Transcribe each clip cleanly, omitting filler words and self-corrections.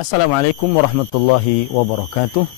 Assalamualaikum warahmatullahi wabarakatuh.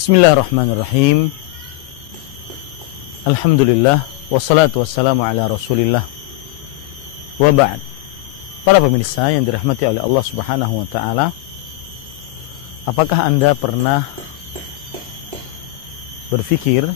Bismillahirrahmanirrahim. Alhamdulillah wassalatu wassalamu ala Rasulillah. Wa ba'd. Para pemirsa yang dirahmati oleh Allah Subhanahu wa taala, apakah Anda pernah berpikir,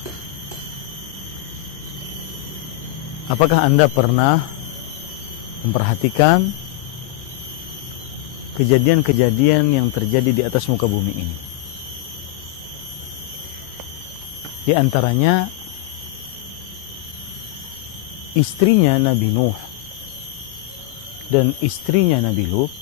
apakah Anda pernah memperhatikan kejadian-kejadian yang terjadi di atas muka bumi ini? Di antaranya istrinya Nabi Nuh dan istrinya Nabi Lut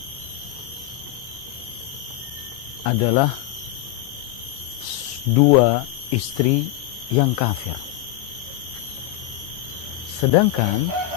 adalah dua istri yang kafir. Sedangkan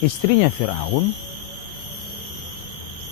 istrinya Firaun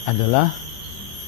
adalah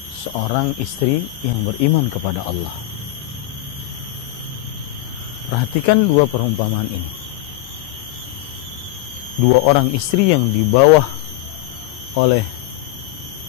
seorang istri yang beriman kepada Allah. Perhatikan dua perumpamaan ini. Dua orang istri yang dibawa oleh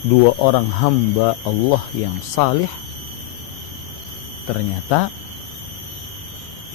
dua orang hamba Allah yang salih. Ternyata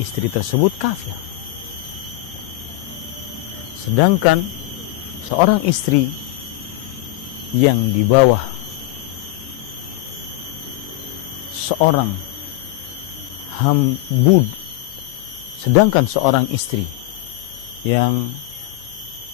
istri tersebut kafir. Sedangkan seorang istri yang di bawah seorang sedangkan seorang istri yang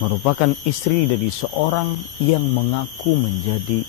merupakan istri dari seorang yang mengaku menjadi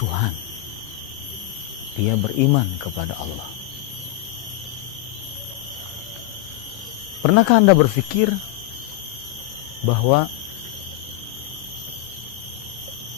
Tuhan, dia beriman kepada Allah. Pernahkah Anda berpikir bahwa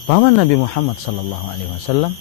paman Nabi Muhammad SAW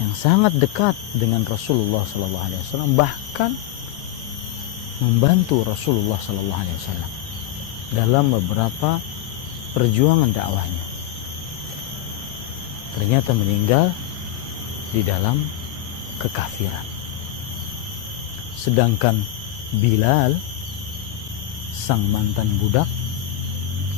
yang sangat dekat dengan Rasulullah SAW, bahkan membantu Rasulullah SAW dalam beberapa perjuangan dakwahnya, ternyata meninggal di dalam kekafiran. Sedangkan Bilal, sang mantan budak,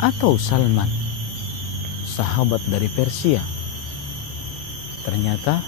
atau Salman, sahabat dari Persia, ternyata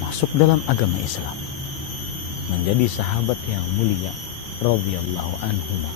masuk dalam agama Islam, menjadi sahabat yang mulia radhiyallahu anhuma.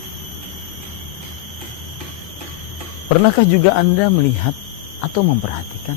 Pernahkah juga Anda melihat atau memperhatikan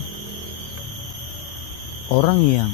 orang yang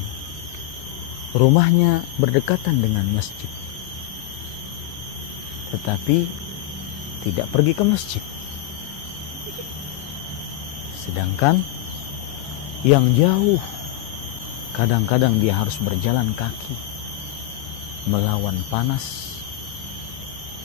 rumahnya berdekatan dengan masjid, tetapi tidak pergi ke masjid? Sedangkan yang jauh, kadang-kadang dia harus berjalan kaki, melawan panas,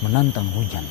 menantang hujan.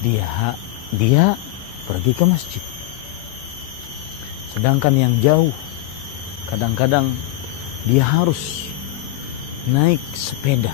Dia pergi ke masjid. Sedangkan yang jauh, kadang-kadang dia harus naik sepeda,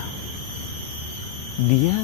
dia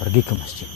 pergi ke masjid.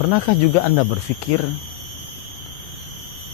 Pernahkah juga Anda berpikir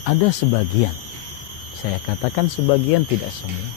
ada sebagian, saya katakan sebagian, tidak semua,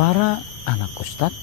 para anak ustadz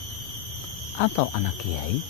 atau anak kiai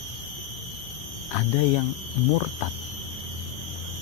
ada yang murtad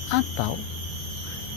atau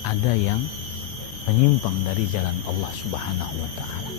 ada yang menyimpang dari jalan Allah Subhanahu wa taala.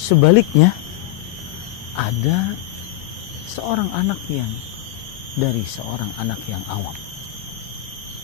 Sebaliknya, ada seorang anak yang dari seorang anak yang awam,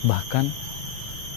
bahkan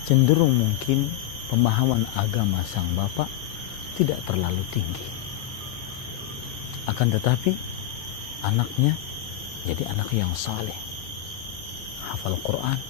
cenderung mungkin pemahaman agama sang bapak tidak terlalu tinggi. Akan tetapi anaknya jadi anak yang saleh, hafal Quran,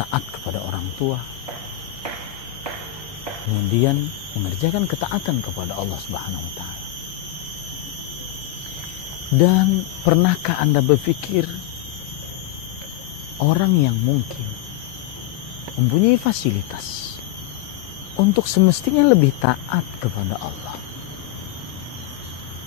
taat kepada orang tua, kemudian mengerjakan ketaatan kepada Allah Subhanahu wa taala. Dan pernahkah Anda berpikir orang yang mungkin mempunyai fasilitas untuk semestinya lebih taat kepada Allah,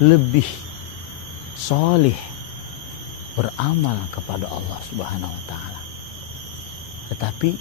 lebih soleh, beramal kepada Allah Subhanahu wa taala, tetapi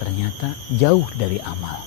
ternyata jauh dari amal,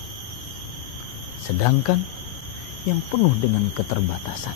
sedangkan yang penuh dengan keterbatasan,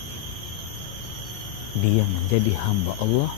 dia menjadi hamba Allah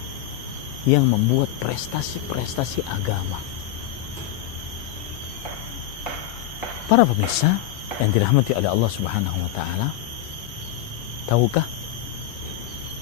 yang membuat prestasi-prestasi agama. Para pemirsa yang dirahmati oleh Allah Subhanahu wa taala, tahukah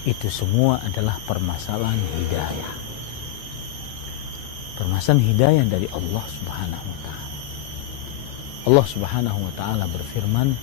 itu semua adalah permasalahan hidayah. Permasalahan hidayah dari Allah Subhanahu wa taala. Allah Subhanahu wa taala berfirman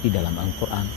di dalam Al-Qur'an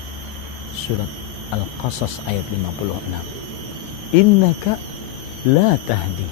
surat Al-Qasas ayat 56. Innaka la tahdi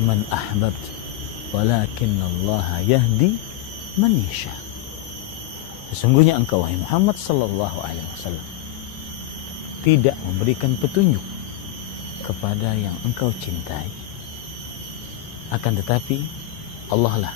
man ahbabta walakinnallaha yahdi man yasha. Sesungguhnya engkau wahai Muhammad sallallahu alaihi wasallam tidak memberikan petunjuk kepada yang engkau cintai. Akan tetapi Allah lah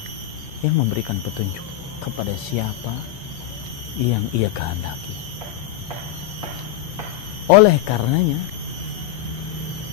yang memberikan petunjuk kepada siapa yang ia kehendaki. Oleh karenanya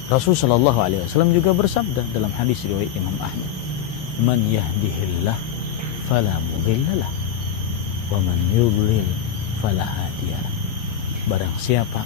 Rasulullah sallallahu alaihi wasallam juga bersabda dalam hadis riwayat Imam Ahmad, "Man yahdihillah fala mudhillalah wa man yudlil fala hadiyalah." Barang siapa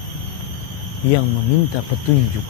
yang meminta petunjuk,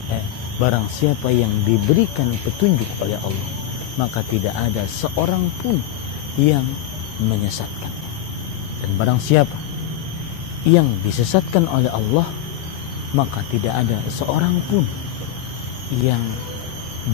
barang siapa yang diberikan petunjuk oleh Allah, maka tidak ada seorang pun yang menyesatkan. Dan barang siapa yang disesatkan oleh Allah, maka tidak ada seorang pun yang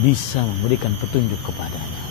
bisa memberikan petunjuk kepadanya.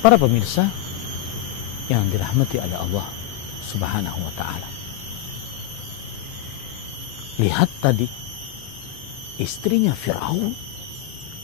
Para pemirsa yang dirahmati oleh Allah Subhanahu wa taala, lihat tadi istrinya Firaun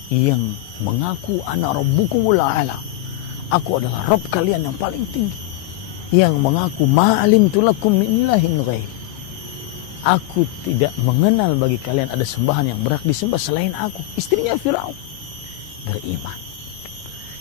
yang mengaku ana rabbukumul a'la, aku adalah Rabb kalian yang paling tinggi, yang mengaku ma'alimtu lakum min ilahin ghairi, aku tidak mengenal bagi kalian ada sembahan yang berhak disembah selain aku. Istrinya Firaun beriman.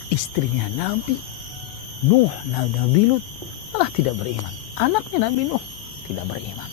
Istrinya Nabi Nuh, Nabi Lut malah tidak beriman. Anaknya Nabi Nuh tidak beriman.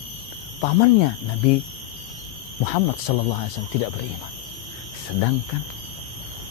Pamannya Nabi Muhammad SAW tidak beriman. Sedangkan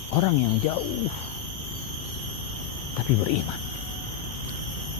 orang yang jauh tapi beriman,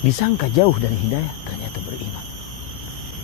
disangka jauh dari hidayah, ternyata beriman.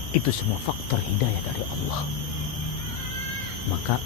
Itu semua faktor hidayah dari Allah. Maka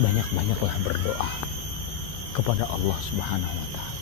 banyak-banyaklah berdoa kepada Allah Subhanahu wa taala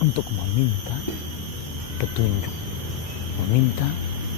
untuk meminta petunjuk, meminta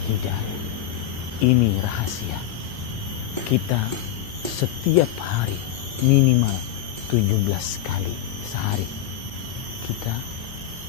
hidayah. Ini rahasia. Kita setiap hari minimal 17 kali sehari kita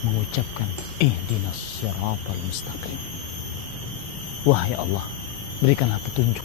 mengucapkan ihdinas siratal mustaqim. Wahai Allah, berikanlah petunjuk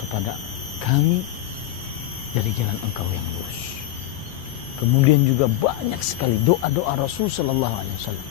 kepada kami dari jalan Engkau yang lurus. Kemudian juga banyak sekali doa-doa Rasul sallallahu alaihi wasallam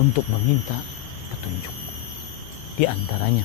untuk meminta petunjuk. Di antaranya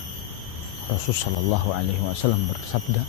Rasul sallallahu alaihi wasallam bersabda,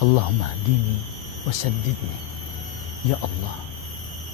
Allahumma hdini wasaddidni. Ya Allah,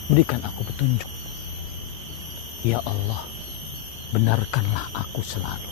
berikan aku petunjuk. Ya Allah, benarkanlah aku selalu.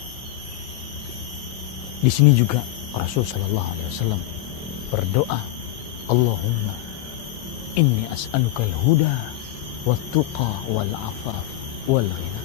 Di sini juga Rasul sallallahu alaihi wasallam berdoa, Allahumma inni as'aluka al-huda wat-tuqa wal-afaf wal-ghina.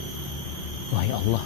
Wahai Allah,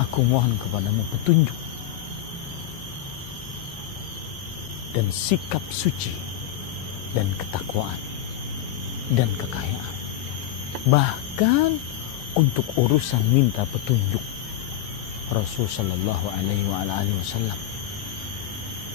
aku mohon kepadamu petunjuk dan sikap suci dan ketakwaan dan kekayaan. Bahkan untuk urusan minta petunjuk, Rasul sallallahu alaihi wasallam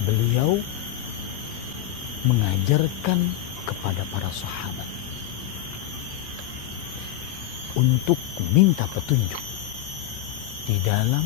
beliau mengajarkan kepada para sahabat untuk minta petunjuk di dalam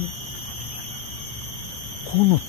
kunut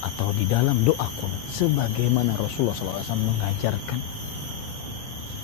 atau di dalam doa kunut, sebagaimana Rasulullah SAW mengajarkan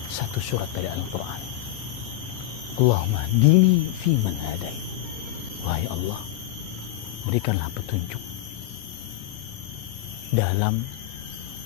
satu surat dari Al-Quran. Allahumma hdini fi man hadait. Wahai Allah, berikanlah petunjuk dalam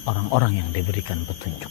orang-orang yang diberikan petunjuk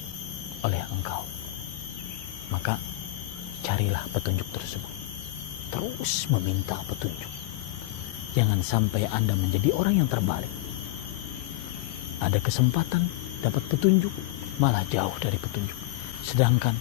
oleh Engkau. Maka carilah petunjuk tersebut. Terus meminta petunjuk. Jangan sampai Anda menjadi orang yang terbalik. Ada kesempatan dapat petunjuk, malah jauh dari petunjuk. Sedangkan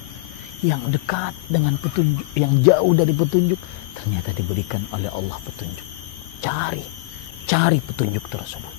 yang dekat dengan petunjuk, yang jauh dari petunjuk, ternyata diberikan oleh Allah petunjuk. Cari cari petunjuk tersebut.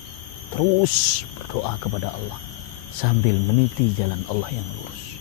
Terus berdoa kepada Allah sambil meniti jalan Allah yang lurus.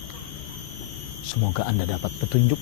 Semoga Anda dapat petunjuk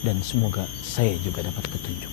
dan semoga saya juga dapat petunjuk.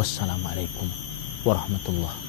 Wassalamualaikum warahmatullahi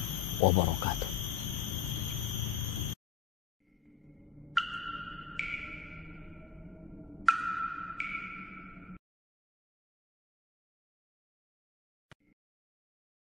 wabarakatuh.